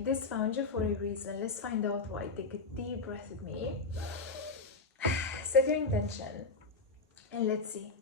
This found you for a reason. Let's find out why. Take a deep breath with me. Set your intention. And let's see.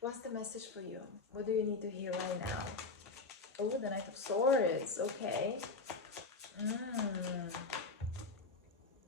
What's the message for you? What do you need to hear right now? Oh, the Knight of Swords. Okay.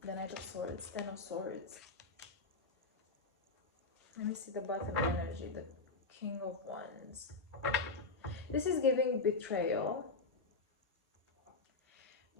The Knight of Swords. Ten of Swords. Let me see the bottom energy. The King of Wands. This is giving betrayal.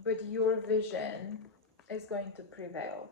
But your vision is going to prevail.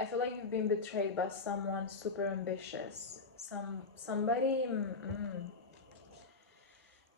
I feel like you've been betrayed by someone super ambitious. Somebody.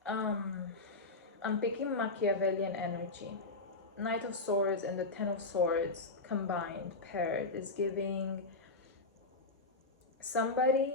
I'm picking Machiavellian energy. Knight of Swords and the Ten of Swords combined, paired, is giving somebody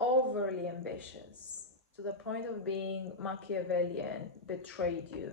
overly ambitious to the point of being Machiavellian, betrayed you.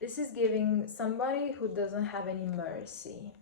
This is giving somebody who doesn't have any mercy.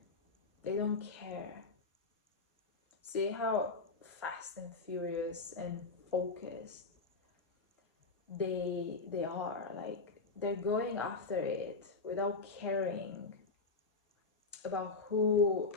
They don't care. See how fast and furious and focused they are. Like, they're going after it without caring about who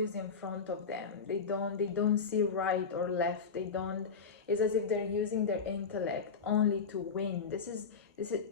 is in front of them. They don't see right or left. It's as if they're using their intellect only to win. This is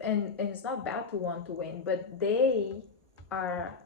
and it's not bad to want to win, but they are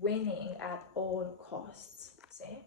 winning at all costs. See,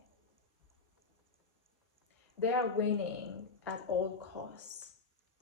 they are winning at all costs,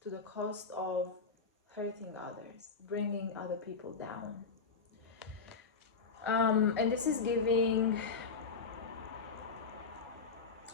to the cost of hurting others, bringing other people down. And this is giving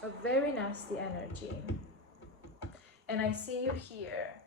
a very nasty energy. And I see you here,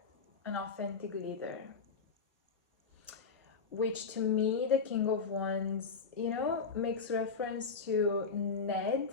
an authentic leader, which to me, the King of Wands, makes reference to Ned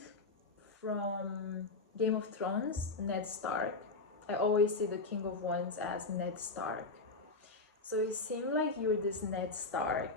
from Game of Thrones, Ned Stark. I always see the King of Wands as Ned Stark. So it seemed like you're this Ned Stark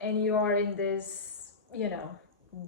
and you are in this,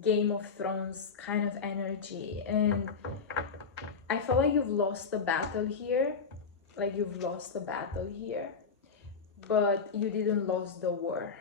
Game of Thrones kind of energy. And I feel like you've lost the battle here. Like you've lost the battle here. But you didn't lose the war.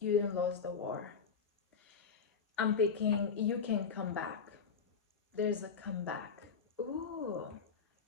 You didn't lose the war. I'm picking, you can come back. There's a comeback. Ooh,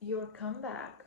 your comeback.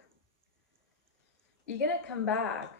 You're gonna come back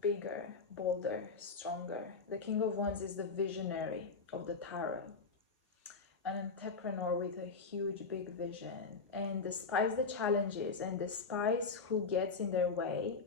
bigger, bolder, stronger. The King of Wands is the visionary of the tarot. An entrepreneur with a huge, big vision. And despite the challenges and despite who gets in their way,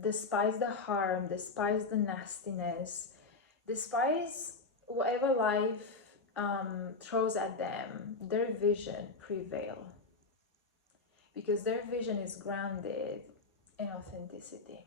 despite the harm, despite the nastiness, despite whatever life throws at them, their vision prevail. Because their vision is grounded in authenticity.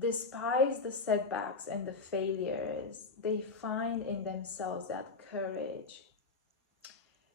Despite the setbacks and the failures, they find in themselves that courage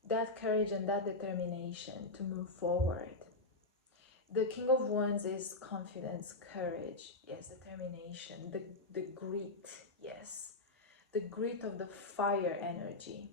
and that determination to move forward. The King of Wands is confidence, courage, yes, determination, the grit, yes, the grit of the fire energy.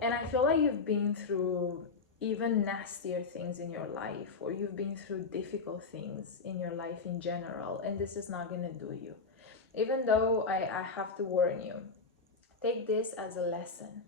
And I feel like you've been through even nastier things in your life, or you've been through difficult things in your life in general, and this is not gonna do you. Even though I have to warn you, take this as a lesson.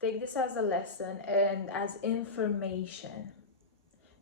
Take this as a lesson and as information.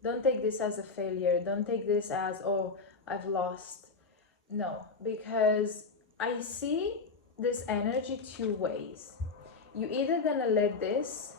Don't take this as a failure. Don't take this as, oh, I've lost. No, because I see this energy two ways. You're either gonna let this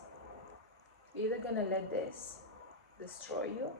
destroy you,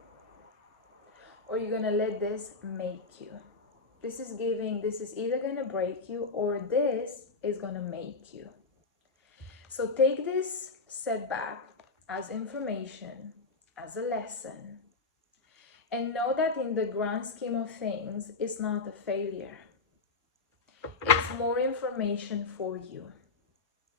or you're gonna let this make you. This is either gonna break you, or this is gonna make you. So take this setback as information, as a lesson, and know that in the grand scheme of things, it's not a failure. It's more information for you.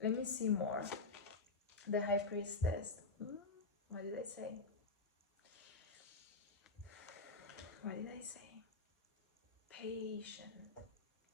Let me see more. The High Priestess. What did I say? What did I say? Patient.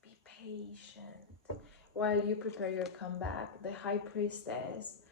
Be patient. While you prepare your comeback, the High Priestess,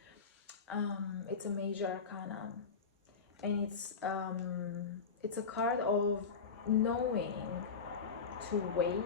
it's a major arcana. and it's a card of knowing to wait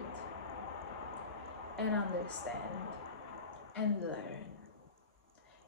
and understand and learn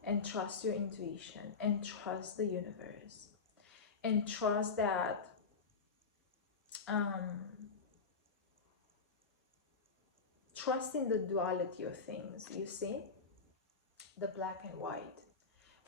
and trust your intuition and trust the universe and trust that trust in the duality of things. You see, the black and white.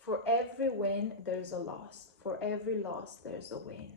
For every win there's a loss, for every loss there's a win.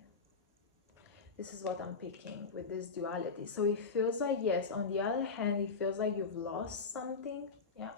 This is what I'm picking with this duality. So it feels like, yes, on the other hand, it feels like you've lost something, yeah,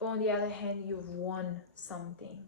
but on the other hand, you've won something,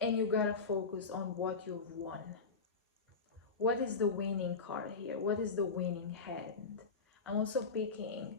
and you gotta focus on what you've won. What is the winning card here? What is the winning hand? I'm also picking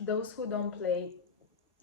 those who don't play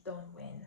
don't win.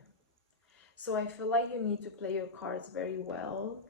So I feel like you need to play your cards very well,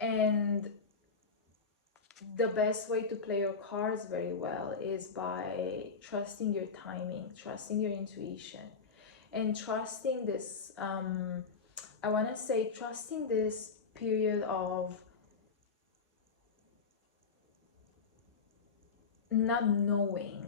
and the best way to play your cards very well is by trusting your timing, trusting your intuition, and trusting this I want to say trusting this period of not knowing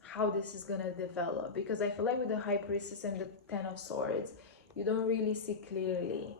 how this is going to develop, because I feel like with the High Priestess and the Ten of Swords, you don't really see clearly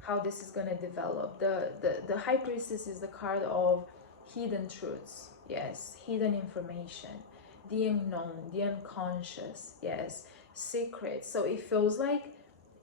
how this is going to develop. The High Priestess is the card of hidden truths, yes, hidden information, the unknown, the unconscious, yes, secrets. So it feels like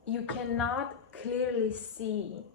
you cannot clearly see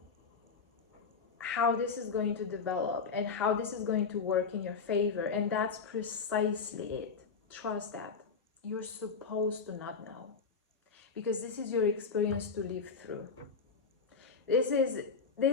how this is going to develop and how this is going to work in your favor, and that's precisely it. Trust that. You're supposed to not know, because this is your experience to live through. This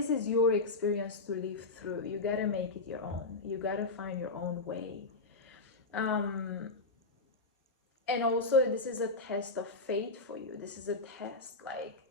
is your experience to live through. You gotta make it your own. You gotta find your own way. And also, this is a test of fate for you. This is a test, like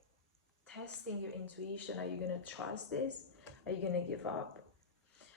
testing your intuition. Are you gonna trust this? Are you gonna give up?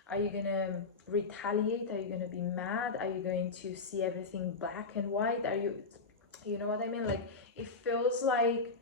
Are you gonna retaliate? Are you gonna be mad? Are you going to see everything black and white? Are you know what I mean? Like, it feels like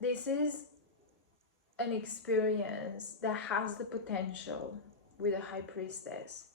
this is an experience that has the potential with a High Priestess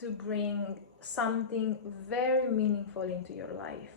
to bring something very meaningful into your life.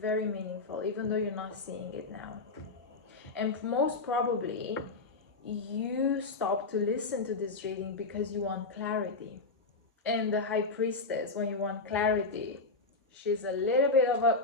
Very meaningful, even though you're not seeing it now. And most probably, you stop to listen to this reading because you want clarity. And the High Priestess, when you want clarity, she's a little bit of a,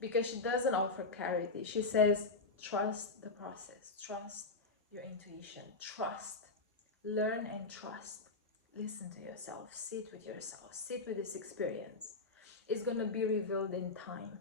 because she doesn't offer clarity. She says, trust the process, trust your intuition, trust, learn and trust. Listen to yourself, sit with yourself, sit with this experience. It's going to be revealed in time.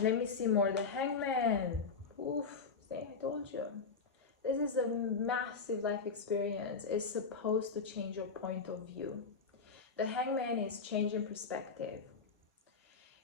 Let me see more. The Hangman. Oof, see, I told you. This is a massive life experience. It's supposed to change your point of view. The Hangman is changing perspective.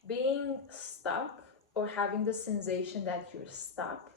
Being stuck or having the sensation that you're stuck,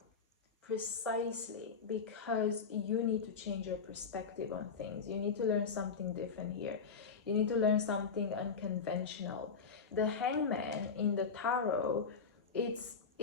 precisely because you need to change your perspective on things. You need to learn something different here. You need to learn something unconventional. The Hangman in the tarot, it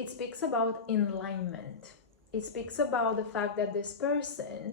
speaks about alignment. It speaks about the fact that this person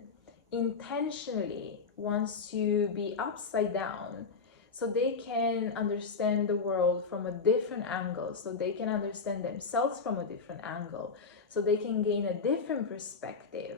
intentionally wants to be upside down so they can understand the world from a different angle, so they can understand themselves from a different angle, so they can gain a different perspective.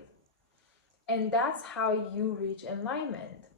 And that's how you reach enlightenment,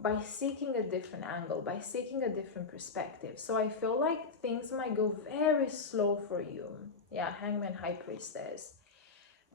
by seeking a different angle, by seeking a different perspective. So I feel like things might go very slow for you. Yeah, Hangman, High Priestess.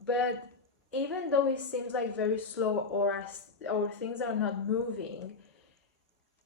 But even though it seems like very slow, or things are not moving,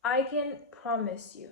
I can promise you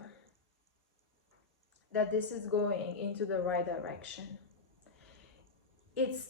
that this is going into the right direction.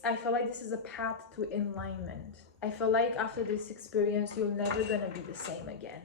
I feel like this is a path to enlightenment. I feel like after this experience, you're never gonna be the same again.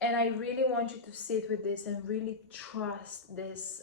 And I really want you to sit with this and really trust this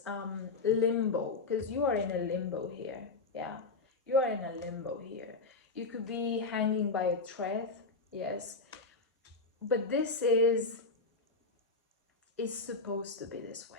limbo, because you are in a limbo here. Yeah, you are in a limbo here. You could be hanging by a thread, yes, but this is supposed to be this way.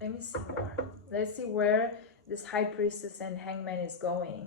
Let me see more. Let's see where this High Priestess and Hangman is going.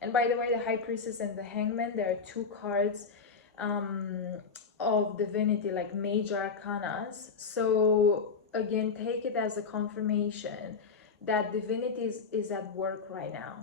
And by the way, the High Priestess and the Hangman, there are two cards of divinity, like major arcanas. So again, take it as a confirmation that divinity is at work right now.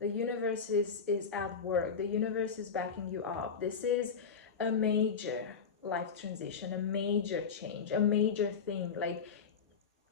The universe is at work. The universe is backing you up. This is a major life transition, a major change, a major thing. Like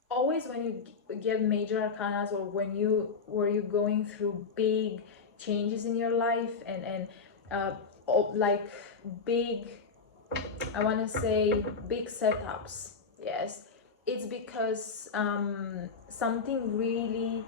always when you get major arcanas, or when you're going through big changes in your life, and like big, I want to say big setups, yes, it's because something really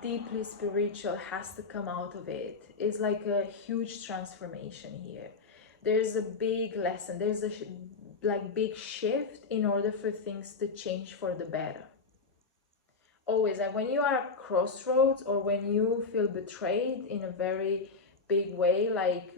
deeply spiritual has to come out of it. It's like a huge transformation here. There's a big lesson, there's a like big shift in order for things to change for the better. Always, like when you are at crossroads, or when you feel betrayed in a very big way, like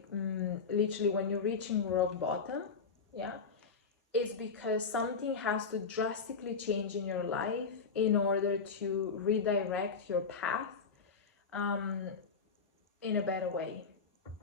literally when you're reaching rock bottom, yeah, it's because something has to drastically change in your life in order to redirect your path in a better way,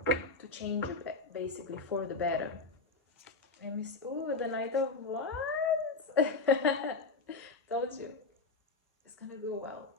to change you basically for the better. Let me see. Oh, the Knight of Wands. Told you, it's gonna go well.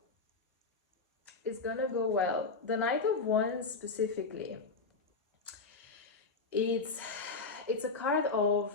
It's gonna go well. The Knight of Wands specifically, it's a card of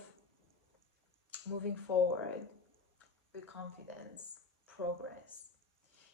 moving forward with confidence, progress.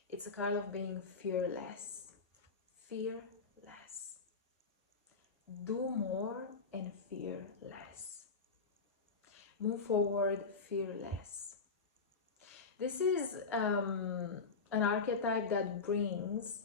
It's a card of being fearless. Fearless. Do more and fear less. Move forward, fearless. This is an archetype that brings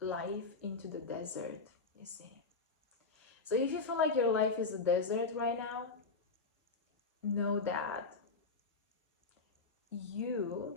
life into the desert, you see. So if you feel like your life is a desert right now, know that you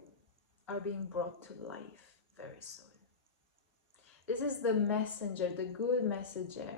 are being brought to life very soon. This is the messenger, the good messenger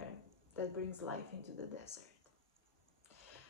that brings life into the desert.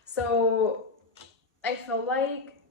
So I feel like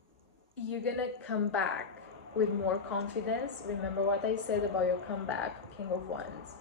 you're gonna come back with more confidence. Remember what I said about your comeback, King of Wands.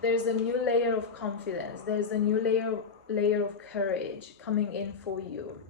There's a new layer of confidence. There's a new layer of courage coming in for you.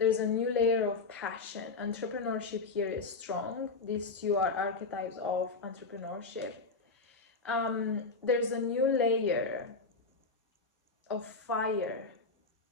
There's a new layer of passion. Entrepreneurship here is strong. These two are archetypes of entrepreneurship. There's a new layer of fire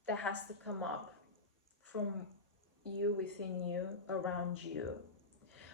that has to come up from you, within you, around you.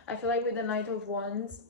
I feel like with the Knight of Wands,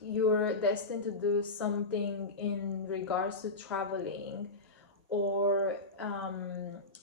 you're destined to do something in regards to traveling, or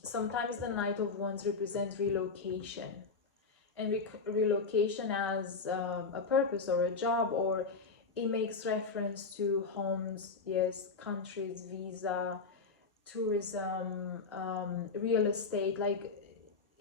sometimes the Knight of Wands represents relocation, and relocation as a purpose or a job, or it makes reference to homes, yes, countries, visa, tourism, real estate. Like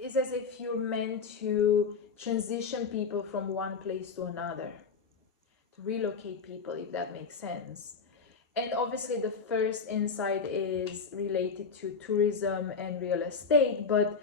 it's as if you're meant to transition people from one place to another, to relocate people, if that makes sense. And obviously the first insight is related to tourism and real estate, but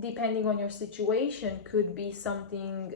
depending on your situation, could be something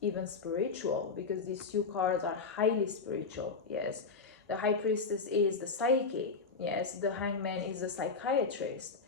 even spiritual, because these two cards are highly spiritual. Yes, the High Priestess is the psychic. Yes, the Hangman is a psychiatrist.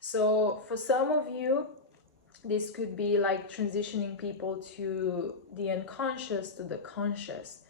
So for some of you, this could be like transitioning people to the unconscious to the conscious,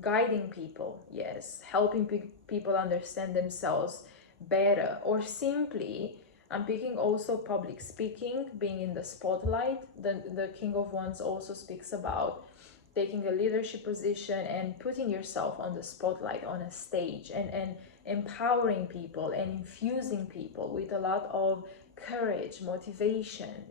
guiding people, yes, helping people understand themselves better, or simply, I'm picking also public speaking, being in the spotlight. The King of Wands also speaks about taking a leadership position and putting yourself on the spotlight, on a stage, and empowering people and infusing people with a lot of courage, motivation,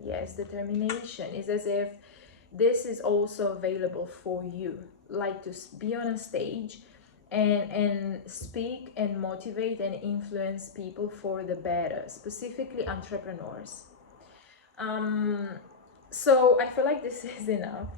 yes, determination. It's as if this is also available for you, like to be on a stage and speak and motivate and influence people for the better, specifically entrepreneurs. So I feel like this is enough.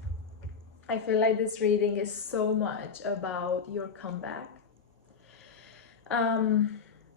I feel like this reading is so much about your comeback.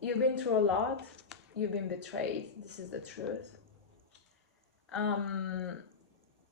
You've been through a lot. You've been betrayed. This is the truth.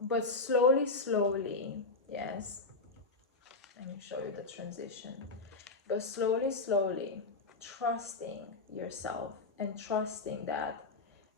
But slowly, slowly, yes, let me show you the transition. But slowly, slowly, trusting yourself and trusting that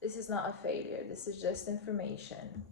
this is not a failure, this is just information.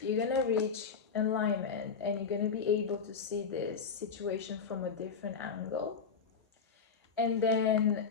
You're gonna reach alignment and you're gonna be able to see this situation from a different angle. And then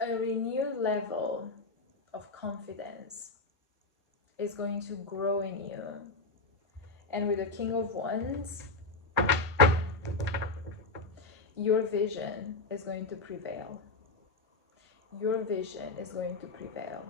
a renewed level of confidence is going to grow in you. And with the King of Wands, your vision is going to prevail. Your vision is going to prevail.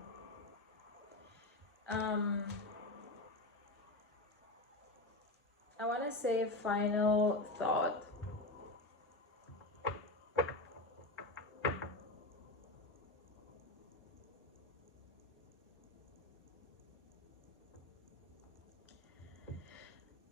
I want to say a final thought.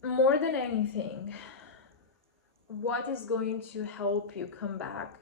More than anything, what is going to help you come back?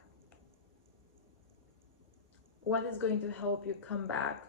What is going to help you come back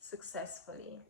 successfully?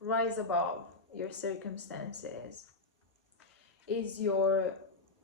Rise above your circumstances is your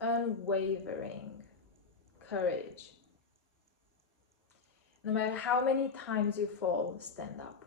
unwavering courage. No matter how many times you fall, stand up.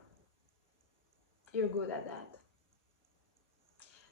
You're good at that.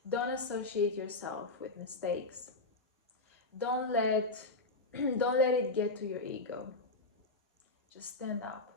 Don't associate yourself with mistakes. Don't let it get to your ego. Just stand up.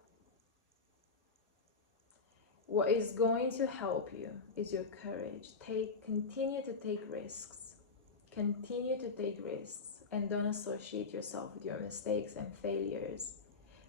What is going to help you is your courage. Continue to take risks. Continue to take risks and don't associate yourself with your mistakes and failures.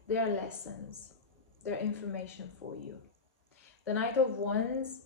They are lessons. They're information for you. The Knight of Wands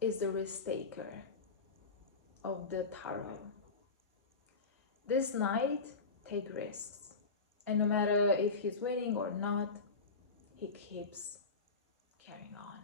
is the risk taker of the tarot. This knight takes risks, and no matter if he's winning or not, he keeps carrying on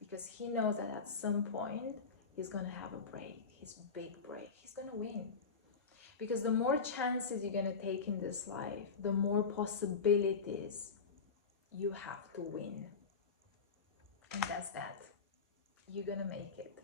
because he knows that at some point he's gonna have a break, his big break. He's gonna win because the more chances you're gonna take in this life, the more possibilities you have to win, and that's that. You're gonna make it.